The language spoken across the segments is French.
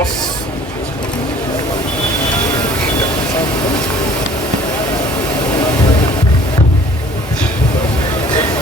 Excellences,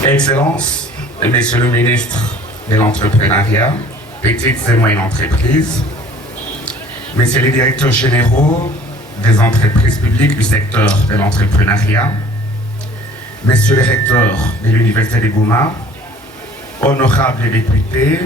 Excellences, Monsieur le ministre de l'Entrepreneuriat, petites et moyennes entreprises, Messieurs les directeurs généraux des entreprises publiques du secteur de l'entrepreneuriat, Messieurs les recteurs de l'Université de Gouma, honorables députés,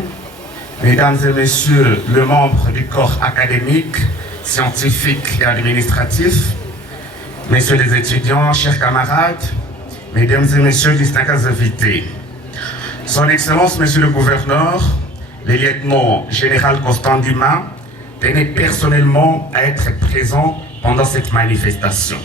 Mesdames et Messieurs les membres du corps académique, scientifique et administratif, Messieurs les étudiants, chers camarades, Mesdames et Messieurs, distingués invités, Son Excellence, Monsieur le Gouverneur, le lieutenant général Constant Dumas, tenait personnellement à être présent pendant cette manifestation,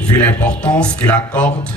vu l'importance qu'il accorde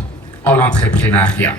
en l'entrepreneuriat.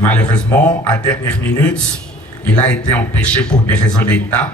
Malheureusement, à dernière minute, il a été empêché pour des raisons d'État.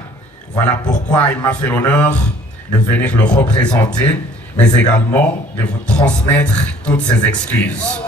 Voilà pourquoi il m'a fait l'honneur de venir le représenter, mais également de vous transmettre toutes ses excuses.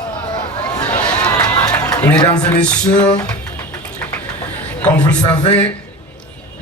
Mesdames et messieurs, comme vous le savez,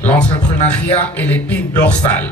l'entrepreneuriat est l'épine dorsale,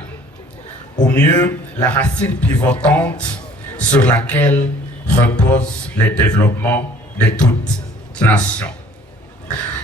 ou mieux, la racine pivotante sur laquelle repose le développement de toute nation.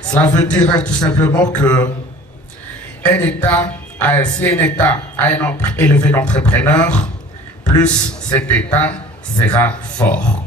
Cela veut dire tout simplement que si un État a un nombre élevé d'entrepreneurs, plus cet État sera fort.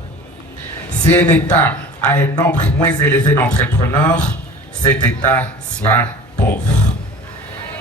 Si un État a un nombre moins élevé d'entrepreneurs, cet État sera pauvre.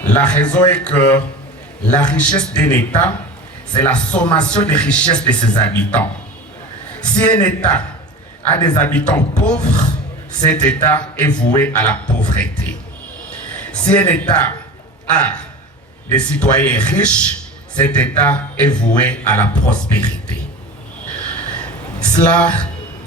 La raison est que la richesse d'un État, c'est la sommation des richesses de ses habitants. Si un État a des habitants pauvres, cet État est voué à la pauvreté. Si un État a des citoyens riches, cet État est voué à la prospérité. Cela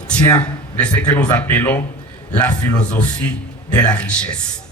tient de ce que nous appelons la philosophie de la richesse.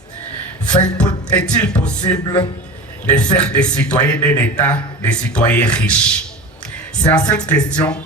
Est-il possible de faire des citoyens d'un État des citoyens riches? C'est à cette question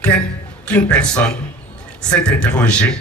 qu'une personne s'est interrogée,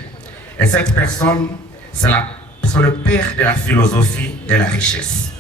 et cette personne, c'est le père de la philosophie de la richesse.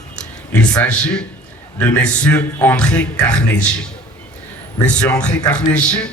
Il s'agit de M. André Carnegie. M. André Carnegie,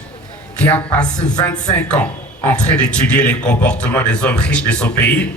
qui a passé 25 ans en train d'étudier les comportements des hommes riches de son pays,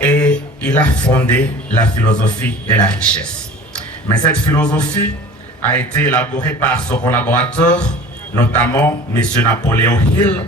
et il a fondé la philosophie de la richesse. Mais cette philosophie a été élaborée par son collaborateur, notamment M. Napoléon Hill,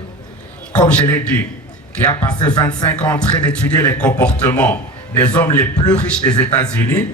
comme je l'ai dit, qui a passé 25 ans en train d'étudier les comportements des hommes les plus riches des États-Unis,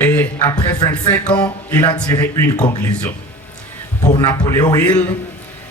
et après 25 ans, il a tiré une conclusion. Pour Napoléon Hill,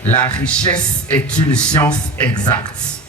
la richesse est une science exacte.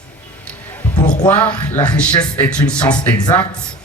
Pourquoi la richesse est une science exacte?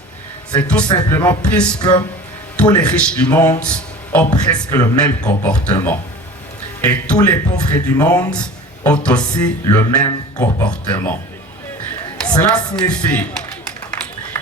C'est tout simplement puisque tous les riches du monde ont presque le même comportement. Et tous les pauvres du monde ont aussi le même comportement. Cela signifie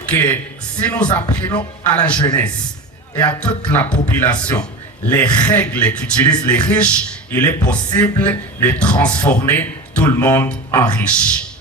que si nous apprenons à la jeunesse et à toute la population les règles qu'utilisent les riches, il est possible de transformer tout le monde en riche.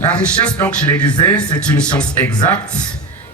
La richesse, donc, je le disais, c'est une science exacte.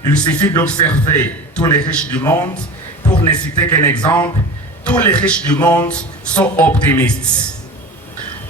Il suffit d'observer tous les riches du monde. Pour ne citer qu'un exemple, tous les riches du monde sont optimistes.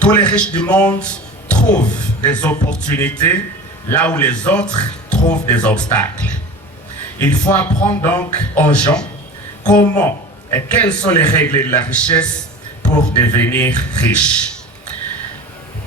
Tous les riches du monde trouvent des opportunités là où les autres trouvent des obstacles. Il faut apprendre donc aux gens comment et quelles sont les règles de la richesse pour devenir riche.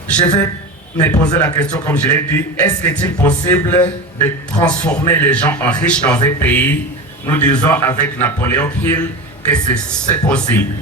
Je vais me poser la question, comme je l'ai dit, est-ce qu'il est possible de transformer les gens en riches dans un pays? Nous disons avec Napoléon Hill que c'est possible.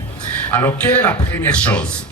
Alors, quelle est la première chose?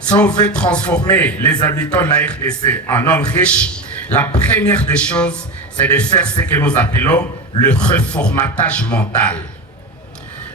Si on veut transformer les habitants de la RDC en hommes riches, la première des choses, c'est de faire ce que nous appelons le reformatage mental.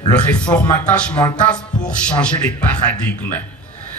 Le reformatage mental pour changer les paradigmes.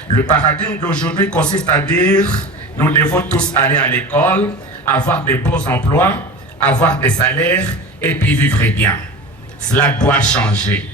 Le paradigme d'aujourd'hui consiste à dire nous devons tous aller à l'école, avoir de beaux emplois, avoir des salaires et puis vivre bien. Cela doit changer.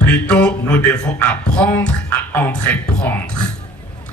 Plutôt, nous devons apprendre à entreprendre.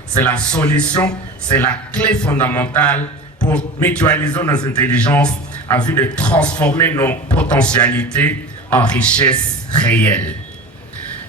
C'est la solution, c'est la clé fondamentale pour mutualiser nos intelligences en vue de transformer nos potentialités en richesse réelle.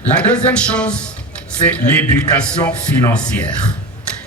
La deuxième chose, c'est l'éducation financière.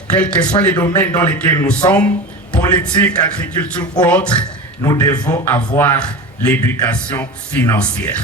Quels que soient les domaines dans lesquels nous sommes, politique, agriculture ou autre, nous devons avoir l'éducation financière.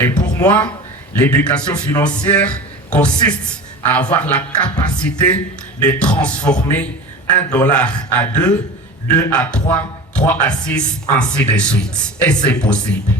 Et pour moi, l'éducation financière consiste à avoir la capacité de transformer $1 à 2, 2 à 3, 3 à 6, ainsi de suite. Et c'est possible.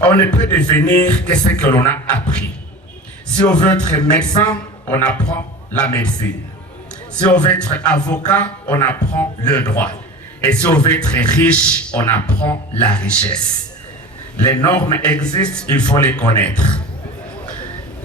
On ne peut devenir que ce que l'on a appris. Si on veut être médecin, on apprend la médecine. Si on veut être avocat, on apprend le droit. Et si on veut être riche, on apprend la richesse. Les normes existent, il faut les connaître.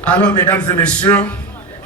Alors, mesdames et messieurs,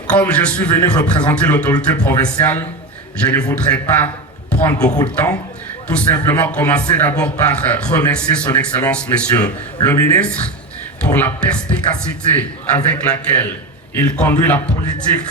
comme je suis venu représenter l'autorité provinciale, je ne voudrais pas prendre beaucoup de temps. Tout simplement commencer d'abord par remercier son Excellence, Monsieur le Ministre, pour la perspicacité avec laquelle il conduit la politique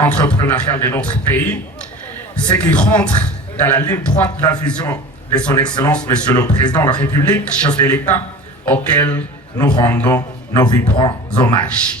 entrepreneuriale de notre pays, ce qui rentre dans la ligne droite de la vision de son Excellence, Monsieur le Président de la République, chef de l'État, auquel nous rendons nos vibrants hommages.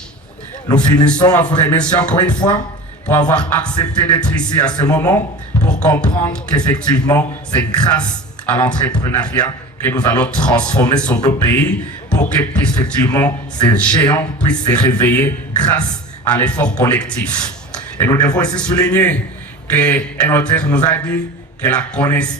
Nous finissons à vous remercier encore une fois pour avoir accepté d'être ici à ce moment, pour comprendre qu'effectivement, c'est grâce à l'entrepreneuriat que nous allons transformer sur nos pays, pour que effectivement ces géants puissent se réveiller grâce à l'effort collectif. Et nous devons aussi souligner qu'un auteur nous a dit que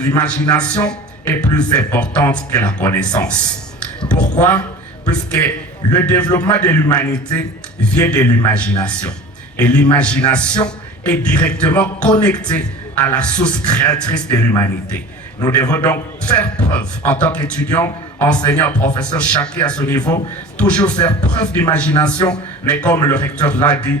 l'imagination est plus importante que la connaissance. Pourquoi? Puisque le développement de l'humanité vient de l'imagination. Et l'imagination est directement connectée à la source créatrice de l'humanité. Nous devons donc faire preuve, en tant qu'étudiants, enseignants, professeurs, chacun à ce niveau, toujours faire preuve d'imagination, mais comme le recteur l'a dit,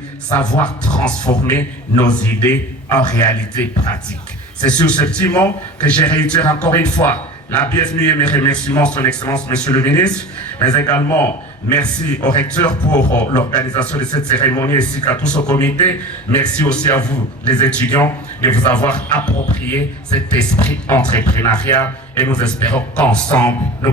savoir transformer nos idées en réalité pratique. C'est sur ce petit mot que je réitère encore une fois la bienvenue et mes remerciements, son Excellence, Monsieur le Ministre, mais également merci au recteur pour l'organisation de cette cérémonie ainsi qu'à tout ce comité. Merci aussi à vous, les étudiants, de vous avoir approprié cet esprit entrepreneurial et nous espérons qu'ensemble, nous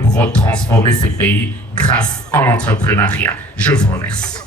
pouvons transformer ces pays grâce à l'entrepreneuriat. Je vous remercie.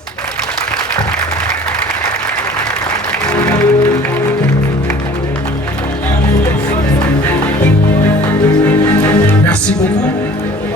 Merci beaucoup,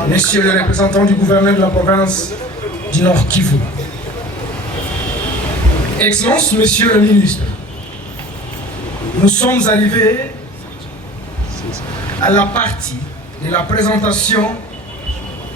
Monsieur le représentant du gouvernement de la province du Nord Kivu. Excellence, Monsieur le ministre, nous sommes arrivés à la partie de la présentation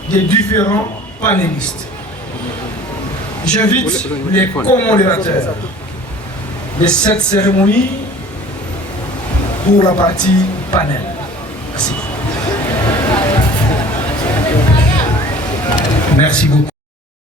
des différents panélistes. J'invite les co-modérateurs de cette cérémonie pour la partie panel. Merci.